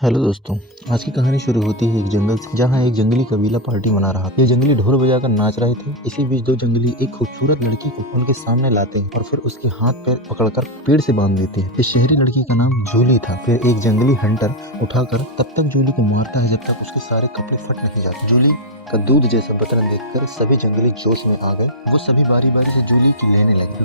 Hello दोस्तों। आज की कहानी शुरू होती है एक जंगल से, जहाँ एक जंगली कबीला पार्टी मना रहा था। ये जंगली ढोल बजाकर नाच रहे थे। इसी बीच दो जंगली एक खूबसूरत लड़की को उनके सामने लाते हैं और फिर उसके हाथ पैर पकड़कर पेड़ से बांध देते हैं। इस शहरी लड़की का नाम जूली था। फिर एक जंगली हंटर उठाकर तब तक जूली को मारता है जब तक उसके सारे कपड़े फट नहीं जाते। जूली का दूध जैसा बदन देखकर सभी जंगली जोश में आ गए। वो सभी बारी बारी से जूली की लेने लगे।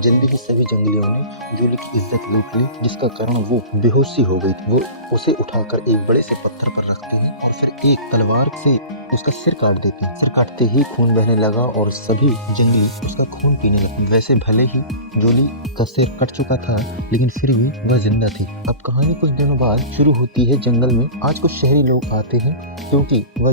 जल्दी ही सभी जंगलियों ने जूली की इज्जत लूट ली, जिसका कारण वो बेहोशी हो गई। वो उसे उठाकर एक बड़े से पत्थर पर रखते हैं और फिर एक तलवार से उसका सिर काट देते हैं। सिर काटते ही खून बहने लगा और सभी जंगली उसका खून पीने लगे। वैसे भले ही जूली का सिर कट चुका था, लेकिन फिर भी वह जिंदा थी। अब कहानी कुछ दिनों बाद शुरू होती है जंगल में। आज कुछ शहरी लोग आते हैं क्योंकि वह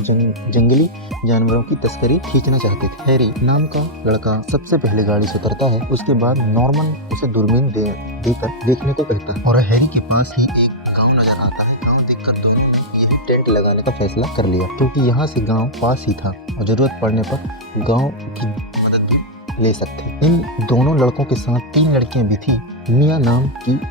जंगली जानवरों की तस्करी खींचना चाहते थे। हैरी नाम का लड़का सबसे पहले गाड़ी से उतरता है। उसके बाद नॉर्मन उसे दूरबीन देकर देखने को कहता है और हैरी के पास ही एक गांव नजर आता है। गांव देखकर दोनों ने यह टेंट लगाने का फैसला कर लिया, क्योंकि यहाँ से गांव पास ही था और जरूरत पड़ने पर गांव की मदद भी ले सकते। इन दोनों लड़कों के साथ 3 लड़कियां भी थी। मिया नाम की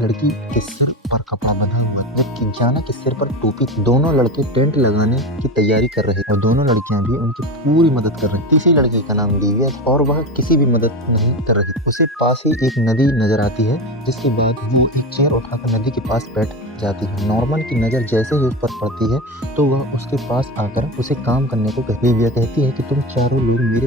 लड़की के सिर पर कपड़ा बंधा हुआ, जबकि ज्ञाना के सिर पर टोपी थी। दोनों लड़के टेंट लगाने की तैयारी कर रहे और दोनों लड़कियां भी उनकी पूरी मदद कर रही। तीसरी लड़की का नाम दिव्या और वह किसी भी मदद नहीं कर रही। उसे पास ही एक नदी नजर आती है, जिसके बाद वो एक चेयर उठाकर नदी के पास बैठ जाती है। नॉर्मन की नजर जैसे ही उस पर पड़ती है तो वह उसके पास आकर उसे काम करने को कहती है। दिव्या कहती है कि तुम चारों लोग मेरे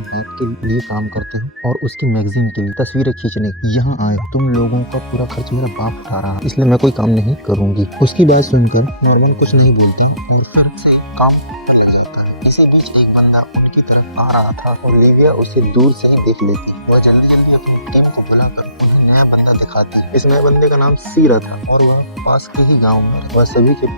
बाप के लिए काम करते हो और उसकी मैगजीन के लिए तस्वीरें खींचने यहाँ आए हो। तुम लोगों का पूरा खर्च मेरा बाप उठा रहा, इसलिए मैं कोई काम नहीं करूंगी। उसकी बात सुनकर नॉर्मन कुछ नहीं बोलता और फिर से काम पर ले जाता है। इसी बीच एक बंदा उनकी तरफ आ रहा था और लिविया उसे दूर से ही देख लेती। वह जल्दी जल्दी अपनी टीम को बुलाकर उन्हें नया बंदा दिखाती है। इस नए बंदे का नाम सीरा था और वह पास के ही गाँव में। वह सभी के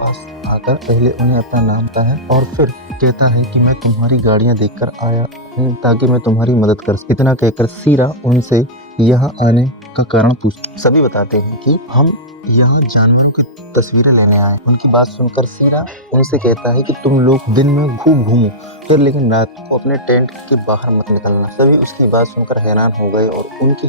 पास आकर पहले उन्हें अपना नाम कहता है और फिर कहता है कि मैं तुम्हारी गाड़ियां देखकर आया हूँ ताकि मैं तुम्हारी मदद कर सकूं। इतना कहकर सीरा उनसे यहाँ आने का कारण पूछ। सभी बताते हैं कि हम यहाँ जानवरों की तस्वीरें लेने आए। उनकी बात सुनकर सीरा उनसे कहता है कि तुम लोग दिन में खूब घूमो, फिर लेकिन रात को अपने टेंट के बाहर मत निकलना। सभी उसकी बात सुनकर हैरान हो गए और उनकी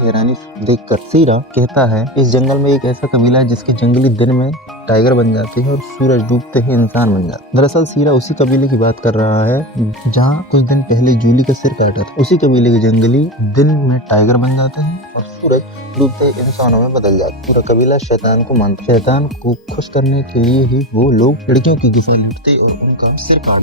हैरानी देखकर सीरा कहता है इस जंगल में एक ऐसा कबीला है जिसके जंगली दिन में टाइगर बन जाते हैं और सूरज डूबते ही इंसान बन जाते हैं। दरअसल सीरा उसी कबीले की बात कर रहा है जहाँ कुछ दिन पहले जूली का सिर काटा था। उसी कबीले के जंगली दिन में टाइगर बन जाते हैं और सूरज डूबते ही इंसानों में बदल जाते हैं। पूरा कबीला शैतान को मानता। शैतान को खुश करने के लिए ही वो लोग लड़कियों की गुफा लूटते और उनका सिर काट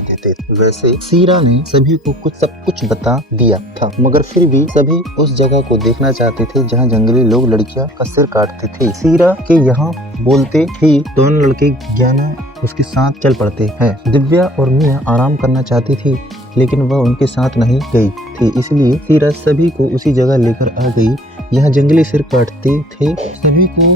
देते। वैसे सीरा ने सभी को सब कुछ बता दिया था, मगर फिर भी सभी उस जगह को देखना चाहते थे जहाँ जंगली लोग लड़कियां का सिर काटते थे। सीरा के यहाँ बोलते ही दोनों लड़के ज्ञाना उसके साथ चल पड़ते हैं। दिव्या और मिया आराम करना चाहती थी, लेकिन वह उनके साथ नहीं गई थी, इसलिए सीरा सभी को उसी जगह लेकर आ गई। यहाँ जंगली सिर काटते थे। सभी को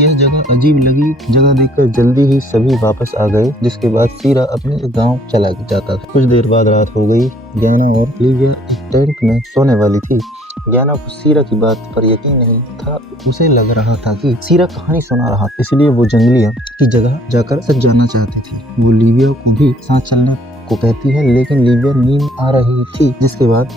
यह जगह अजीब लगी। जगह देखकर जल्दी ही सभी वापस आ गए, जिसके बाद सीरा अपने गांव चला जाता था। कुछ देर बाद रात हो गई। ज्ञाना और लिविया एक टेंट में सोने वाली थी। ज्ञाना को सीरा की बात पर यकीन नहीं था। उसे लग रहा था कि सीरा कहानी सुना रहा, इसलिए वो जंगलियों की जगह जाकर सच जानना चाहती थी। वो लिविया को भी साथ चलना को कहती है, लेकिन लिविया नींद आ रही थी, जिसके बाद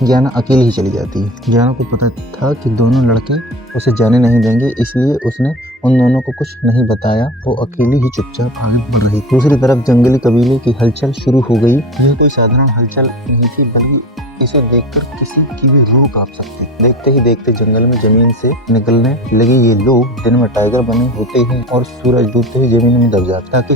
ज्ञाना अकेली ही चली जाती है। ज्ञाना को पता था कि दोनों लड़के उसे जाने नहीं देंगे, इसलिए उसने उन दोनों को कुछ नहीं बताया। वो अकेली ही चुपचाप आगे बढ़ रही। दूसरी तरफ जंगली कबीले की हलचल शुरू हो गई। यह कोई साधारण हलचल नहीं थी, बल्कि इसे देखकर किसी की भी रूह कांप सकती। देखते ही देखते जंगल में जमीन से निकलने लगे ये लोग दिन में टाइगर बने होते हैं और सूरज डूबते ही जमीन में दब जाते, ताकि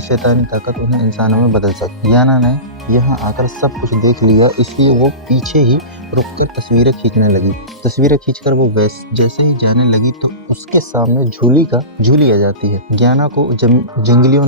शैतानी ताकत उन्हें इंसानों में बदल सके। याना ने यहाँ आकर सब कुछ देख लिया, इसलिए वो पीछे ही रुककर तस्वीरें खींचने लगी। तस्वीरें खींचकर वो जैसे ही जाने लगी तो उसके सामने झूली आ जाती है। ज्ञाना को जंगलियों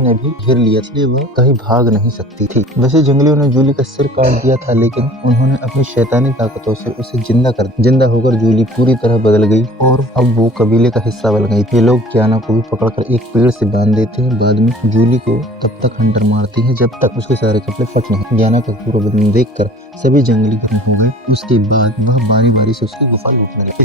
ने भी घेर लिया, इसलिए वह कहीं भाग नहीं सकती थी। वैसे जंगलियों ने जूली का सिर काट दिया था, लेकिन उन्होंने अपनी शैतानी ताकतों से उसे जिंदा होकर जूली पूरी तरह बदल गई और अब वो कबीले का हिस्सा बन गई। ये लोग ज्ञाना को भी पकड़कर एक पेड़ से बांध देते हैं। बाद में जूली को तब तक हंटर मारती है जब उसके सारे कपड़े फट नहीं। ज्ञाना का पूरा बदन देखकर सभी जंगली गर्म हो गए। उसके बाद वह बारी बारी से उसकी गुफा लूटने लगे।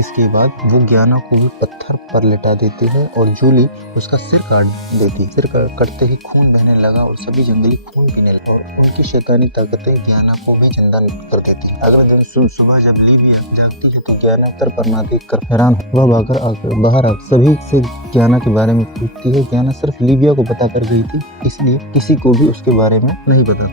इसके बाद वो ज्ञाना को भी पत्थर पर लिटा देते हैं और जूली उसका सिर काट देती है। सिर कटते ही खून बहने लगा और सभी जंगली खून पीने लगे और उनकी शैतानी ताकतें ज्ञाना को भी जिंदा कर देती है। अगले दिन सुबह जब लिविया जागती है तो ज्ञाना उत्तर पर ना देख कर हैरान वह बाहर आकर सभी से ज्ञाना के बारे में पूछती है। ज्ञाना सिर्फ लिविया को बता कर गई थी, इसलिए किसी को भी उसके बारे में नहीं पता।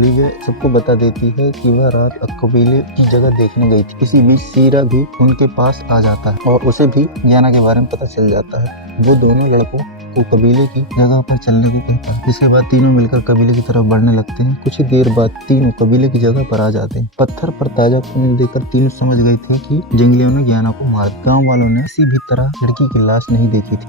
लिविया सबको बता देती है कि वह रात कबीले की जगह देखने गई थी। इसी बीच सीरा भी उनके पास आ जाता है और उसे भी ज्ञाना के बारे में पता चल जाता है। वो दोनों लड़कों को कबीले की जगह पर चलने को कहता है, जिसके बाद तीनों मिलकर कबीले की तरफ बढ़ने लगते हैं। कुछ ही देर बाद तीनों कबीले की जगह पर आ जाते हैं। पत्थर पर ताजा खून देखकर तीनों समझ गए थे कि जंगलियों ने ज्ञाना को मार। गांव वालों ने किसी भी तरह लड़की की लाश नहीं देखी थी,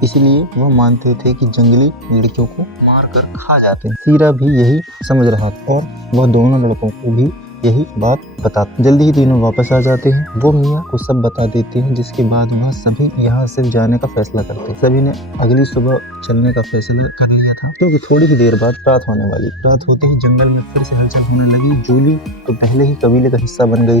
इसलिए वह मानते थे कि जंगली लड़कियों को मार कर खा जाते हैं। सीरा भी यही समझ रहा था और वह दोनों लड़कों को भी यही बात बताते। जल्दी ही तीनों वापस आ जाते हैं। वो मिया को सब बता देते हैं, जिसके बाद वह सभी यहाँ से जाने का फैसला करते हैं। सभी ने अगली सुबह चलने का फैसला कर लिया था, क्योंकि थोड़ी ही देर बाद रात होने वाली। रात होते ही जंगल में फिर से हलचल होने लगी। जूली तो पहले ही कबीले का हिस्सा बन गई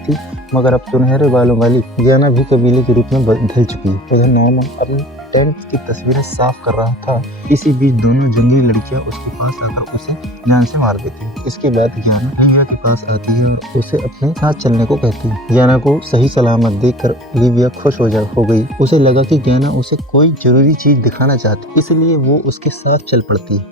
थी, मगर अब सुनहरे बालों वाली ज्ञाना भी कबीले के रूप में ढल चुकी है। इधर नॉर्मन अपनी टेंट की तस्वीरें साफ कर रहा था। इसी बीच दोनों जंगली लड़कियां उसके पास आकर उसे जान से मार देती हैं। इसके बाद ज्ञाना लिविया के पास आती है और उसे अपने साथ चलने को कहती है। ज्ञाना को सही सलामत देखकर लिविया खुश हो गई। उसे लगा कि ज्ञाना उसे कोई जरूरी चीज दिखाना चाहती, इसलिए वो उसके साथ चल पड़ती है।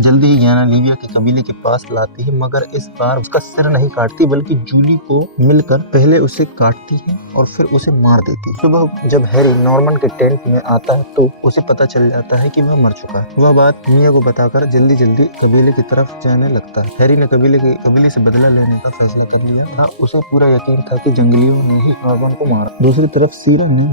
जल्दी ही ज्ञाना लिविया के कबीले के पास लाती है, मगर इस बार उसका सिर नहीं काटती, बल्कि जूली को मिलकर पहले उसे काटती है और फिर उसे मार देती है। सुबह जब हैरी नॉर्मन के टेंट में आता है तो उसे पता चल जाता है कि वह मर चुका है। वह बात मिया को बताकर जल्दी जल्दी कबीले की तरफ जाने लगता है। हैरी ने कबीले से बदला लेने का फैसला कर लिया था। उसे पूरा यकीन था कि जंगलियों ने ही नॉर्मन को मारा। दूसरी तरफ सीरा ने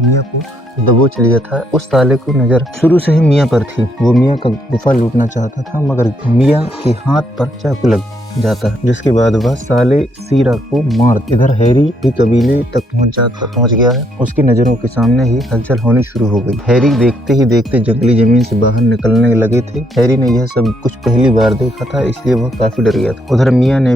मिया को दबोच लिया था। उस साले को नजर शुरू से ही मिया पर थी। वो मिया का गुफा लूटना चाहता था, मगर मिया के हाथ पर चाकू लग जाता है, जिसके बाद वह साले सीरा को मार। इधर हैरी भी कबीले तक पहुंच गया है। उसकी नजरों के सामने ही हलचल होनी शुरू हो गई। हैरी देखते ही देखते जंगली जमीन से बाहर निकलने लगे थे। हैरी ने यह सब कुछ पहली बार देखा था, इसलिए वह काफी डर गया था। उधर मिया ने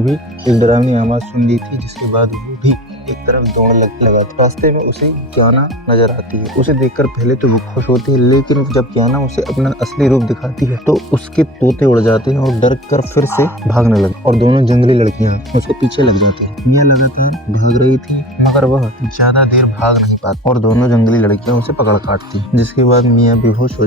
भी एक डरावनी आवाज सुन ली थी, जिसके बाद वो भी एक तरफ दौड़ने लगा था। रास्ते में उसे ज्ञाना नजर आती है। उसे देखकर पहले तो वो खुश होती है, लेकिन जब ज्ञाना उसे अपना असली रूप दिखाती है तो उसके तोते उड़ जाते हैं और डर कर फिर से भागने लगे और दोनों जंगली लड़कियां उसके पीछे लग जाती है। मिया लगातार भाग रही थी, मगर वह ज्यादा देर भाग नहीं पाती और दोनों जंगली लड़कियां उसे पकड़ काटती, जिसके बाद मिया बेहोश हो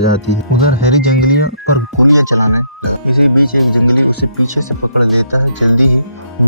जाती है। उधर हैरी जंगलियों पर गोलियां चलाने लगता है। इसी बीच एक जंगली उसे पीछे से पकड़ लेता है। जल्दी ही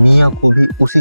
मिया को उसी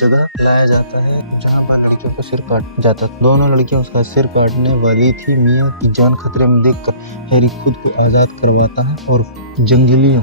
जगह लाया जाता है जहाँ पर लड़कियों का सिर काट जाता। दोनों लड़कियां उसका सिर काटने वाली थी। मिया की जान खतरे में देखकर हैरी खुद को आजाद करवाता है और जंगलियों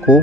को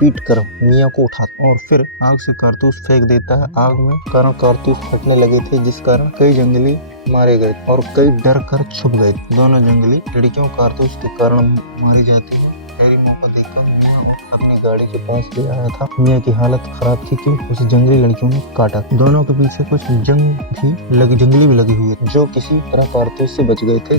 पीट कर मिया को उठाता और फिर आग से कारतूस फेंक देता है। आग में कारतूस फटने लगे थे, जिस कारण कई जंगली मारे गए और कई डर कर छुप गए। दोनों जंगली लड़कियों कारतूस के कारण मारी जाती है। हैरी मौका देखकर मिया अपनी गाड़ी के पास ले आया था। मिया की हालत खराब थी कि उसे जंगली लड़कियों ने काटा। दोनों के पीछे कुछ जंगली भी लगे हुए थे, जो किसी तरह कारतूस से बच गए थे।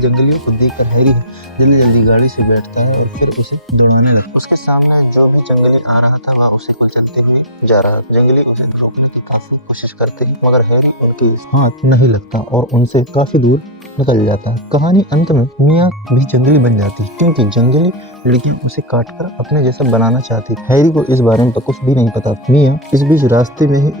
जंगलियों को देखकर हैरी जल्दी जल्दी गाड़ी से बैठता है और फिर उसे दौड़ाने लगता। उसके सामने जो भी जंगली आ रहा था वह उसे कुचलते हुए जा रहा। जंगली उसे रोकने की काफी कोशिश करते हैं, मगर हैरी उनके हाथ नहीं लगता और उनसे काफी दूर निकल जाता है। कहानी अंत में मिया भी जंगली बन जाती है, क्योंकि जंगली लड़कियां उसे काटकर अपने जैसा बनाना चाहती थी। हैरी को इस बारे में तो कुछ भी नहीं पता। मिया इस बीच रास्ते में ही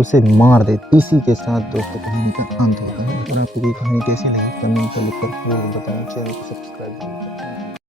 उसे मार देती। इसी के साथ दोस्तों कहानी का अंत होता है। अगर आपको ये कहानी कैसी लगी कमेंट कर लिखकर बताएं। चैनल को सब्सक्राइब करें।